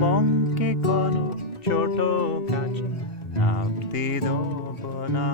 Manke kono choto kachi napti dobo na.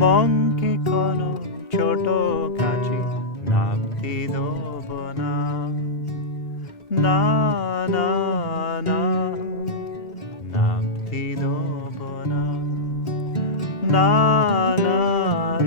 Manke kono choto kachi napti dobo na. Na na na napti dobo na. Na na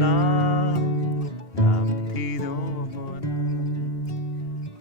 na napti dobo na.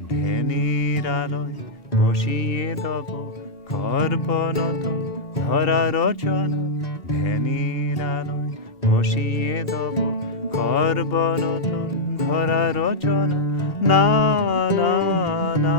ঢেনির আলোয় বসিয়ে দেব করবনতন ধরা রচনা। ঢেনির আলোয় বসিয়ে দেব করবনতন ধরা রচনা। না না না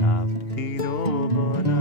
নাপতি দেব না।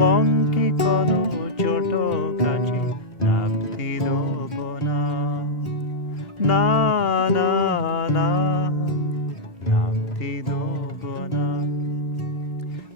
মঙ্কি কোনো ছোট কাছে নাপতি দেব না। না না না নাপতি দেব না।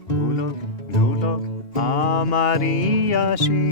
ভুলক ধুলক আমারি আসি,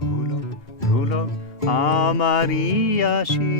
ভুলক ধুলক আমারি আসি।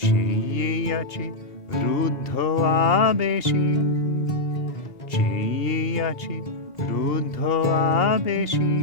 চেয়ে আছে রুদ্ধ আবেশি, চেয়ে আছে রুদ্ধ আবেশি।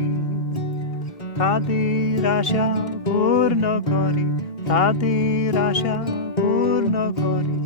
তাদের আশা পূর্ণ করি, তাদের আশা পূর্ণ করি।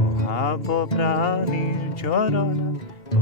ওহাব প্রাণীর চরণা,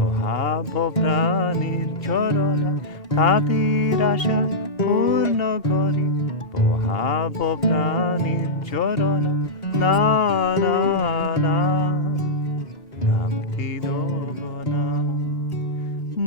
ওহাব প্রাণীর চরণা। তাদের আশা পূর্ণ করি, ওহাব প্রাণীর চরণা। না না না নাপতি দেব না।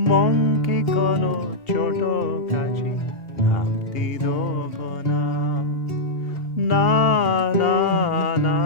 মঙ্কি কোনো ছোট কাছে নাপতি দেব না। না না না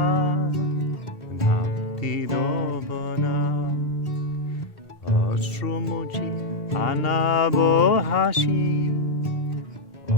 নাপতি দেব না। অশ্রু মুছি আনাব হাসি,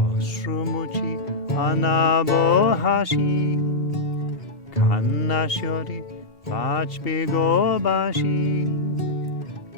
অশ্রু মুছি আনাব হাসি। কান্না সরে বাঁচবে গো বাঁশি,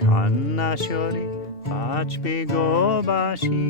কান্না সরে বাঁচবে গো বাঁশি।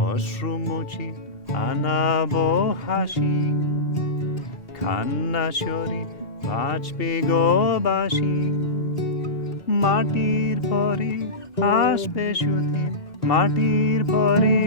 অশ্রু মুছি আনাব হাসি, কান্না সরে বাঁচবে গো বাঁশি। মাটির পরে আসবে সুদিন, মাটির পরে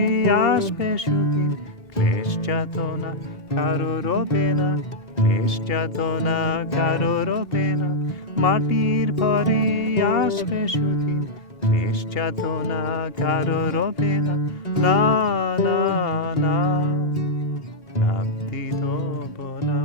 আসবে সুদিন। ক্লেশ যাতনা কারো রবে না, ক্লেশ যাতনা কারো রবে না। মাটির পরে আসবে সুদিন, ক্লেশ যাতনা কারো রবে না। না না না নাপতি দেব না।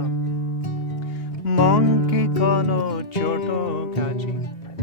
মঙ্কি কোনো ছোট কাছে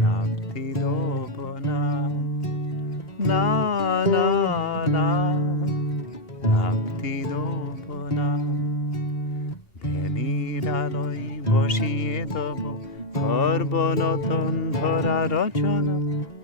নাপতি দেব না। না না না নাপতি দেব না। ধ্যানীর আলোয় বসিয়ে দেব করবনতন ধরা রচনা।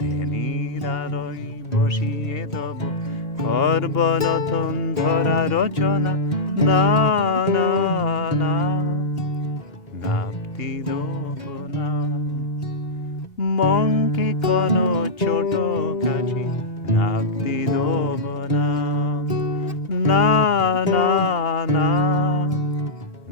ধ্যানীর আলোয় বসিয়ে দেব করবনতন ধরা রচনা। না না না নাপতি দেব না। মঙ্কি কোনো ছোট কাছে নাপতি দেব না। না না না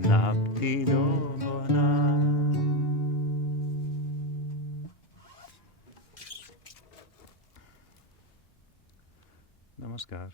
নাপতি দেব না। Namaskar.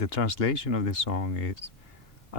The translation of this song is,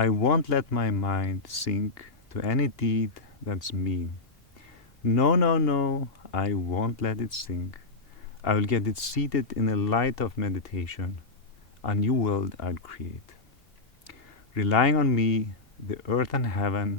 I won't let my mind sink to any deed that's mean. No, no, no, I won't let it sink. I will get it seated in the light of meditation. A new world I'll create. Relying on me, the earth and heaven,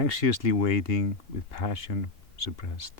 anxiously waiting with passion suppressed.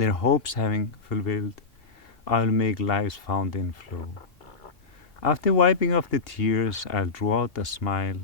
Their hopes having fulfilled, I'll make life's fountain flow. After wiping off the tears, I'll draw out a smile.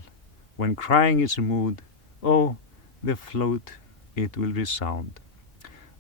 When crying is removed, oh, the float, it will resound.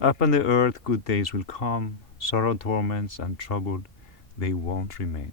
Up on the earth good days will come, sorrow, torments, and trouble, they won't remain.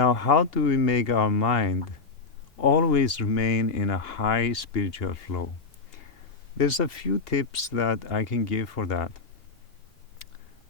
Now, how do we make our mind always remain in a high spiritual flow? There's a few tips that I can give for that.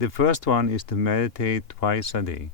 The first one is to meditate twice a day.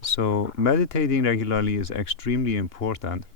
So meditating regularly is extremely important,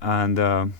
and the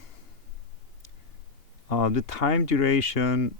time duration,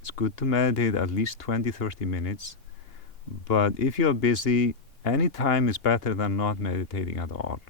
it's good to meditate at least 20-30 minutes, but if you're busy, any time is better than not meditating at all.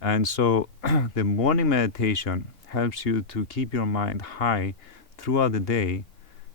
And so the morning meditation helps you to keep your mind high throughout the day,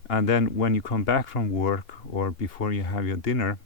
and then when you come back from work or before you have your dinner,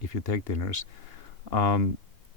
if you take dinners,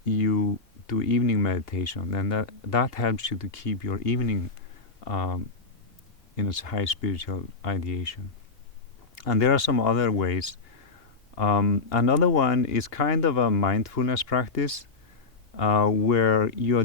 you do evening meditation, and that helps you to keep your evening in a high spiritual ideation. And there are some other ways. Another one is kind of a mindfulness practice, where you're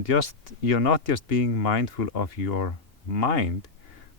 not just being mindful of your mind,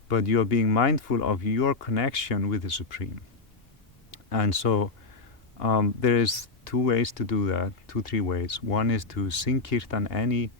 but you're being mindful of your connection with the Supreme. And so there is two ways to do that, 2-3 ways. One is to sing Kiirtana any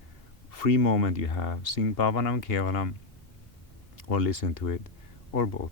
free moment you have, sing Bhavanam Kevalam, or listen to it, or both.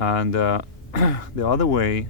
And the other way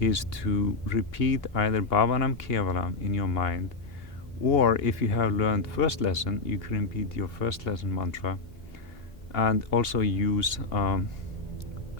is to repeat either Bhavanam Kevalam in your mind, or if you have learned first lesson, you can repeat your first lesson mantra, and also use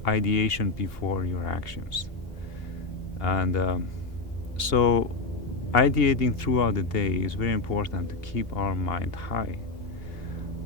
ideation before your actions. And so ideating throughout the day is very important to keep our mind high.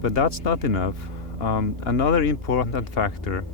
But that's not enough. Another important factor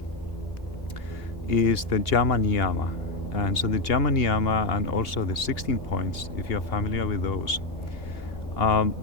is the Jama Niyama. And so the Jama Niyama and also the 16 points, if you're familiar with those,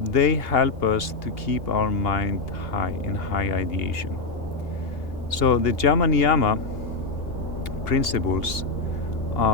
they help us to keep our mind high, in high ideation. So the Jama Niyama principles,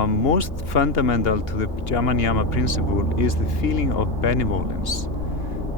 most fundamental to the Jama Niyama principle is the feeling of benevolence.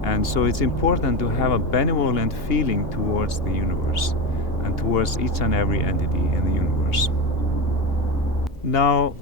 And so it's important to have a benevolent feeling towards the universe and towards each and every entity in the universe. Now,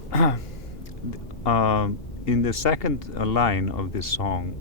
in the second line of this song,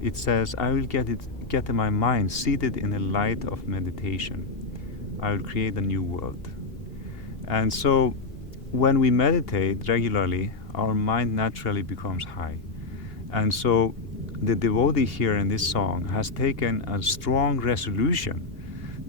it says, I will get my mind seated in the light of meditation. I will create a new world. And so when we meditate regularly, our mind naturally becomes high. And so the devotee here in this song has taken a strong resolution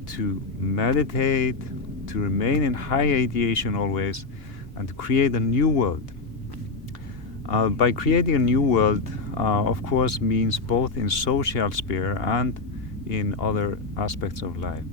to meditate, to remain in high ideation always, and to create a new world. By creating a new world, of course, means both in social sphere and in other aspects of life.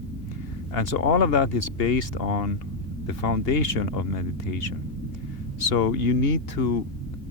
And so all of that is based on the foundation of meditation. So you need to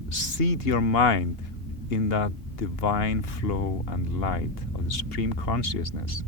seat your mind in that divine flow and light of the Supreme Consciousness.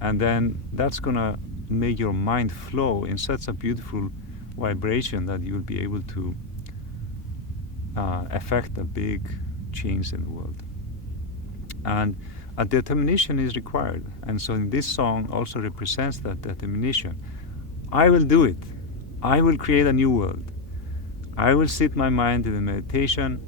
And then that's going to make your mind flow in such a beautiful vibration that you'll be able to affect a big change in the world. And a determination is required. And so in this song also represents that determination. I will do it. I will create a new world. I will sit my mind in the meditation.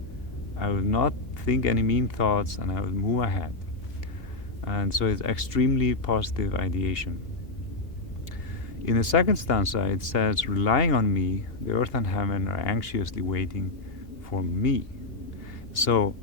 I will not think any mean thoughts, and I will move ahead. And so it's extremely positive ideation. In the second stanza, it says, relying on me, the earth and heaven are anxiously waiting for me. So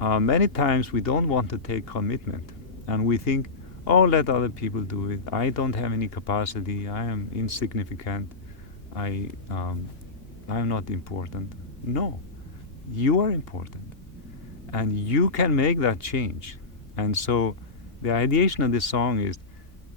many times we don't want to take commitment, and we think, oh, let other people do it. I don't have any capacity. I am insignificant. I'm not important. No, you are important, and you can make that change. And so the ideation of this song is,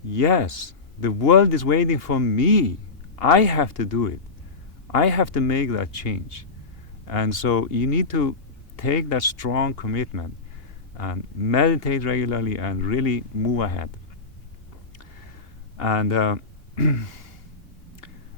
yes, the world is waiting for me. I have to do it. I have to make that change. And so you need to take that strong commitment and meditate regularly and really move ahead. And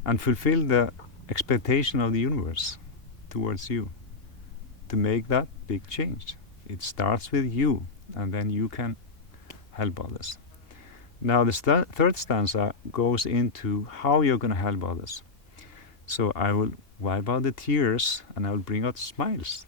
and fulfill the expectation of the universe towards you to make that big change. It starts with you, and then you can help others. Now the third stanza goes into how you're going to help others. So I will wipe out the tears and I will bring out smiles.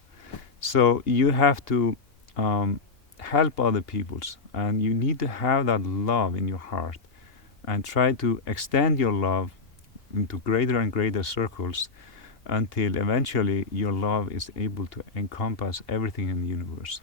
So you have to help other people, and you need to have that love in your heart and try to extend your love into greater and greater circles until eventually your love is able to encompass everything in the universe.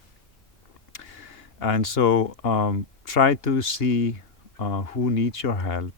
And so try to see who needs your help,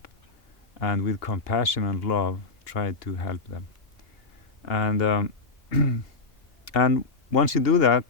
and with compassion and love, try to help them. And and once you do that,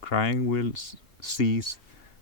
crying will cease,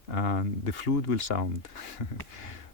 and the flute will sound.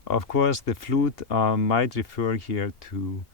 Of course, the flute might refer here to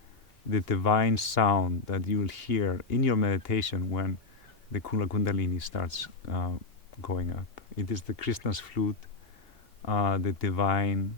the divine sound that you will hear in your meditation when the Kundalini starts going up. It is the Krishna's flute, the divine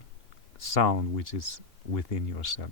sound which is within yourself.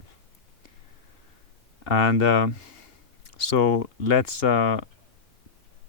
And so let's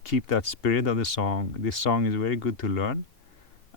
keep that spirit of the song. This song is very good to learn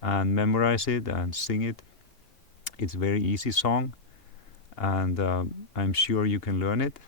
and memorize it and sing it. It's a very easy song, and I'm sure you can learn it.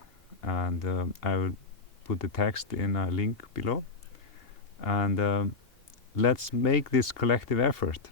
And I will put the text in a link below. And let's make this collective effort.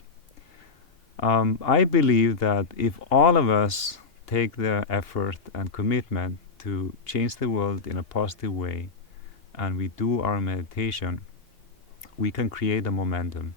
I believe that if all of us take the effort and commitment to change the world in a positive way, and we do our meditation, we can create a momentum.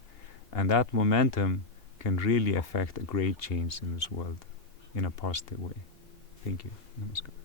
And that momentum can really affect a great change in this world in a positive way. Thank you. Namaskar.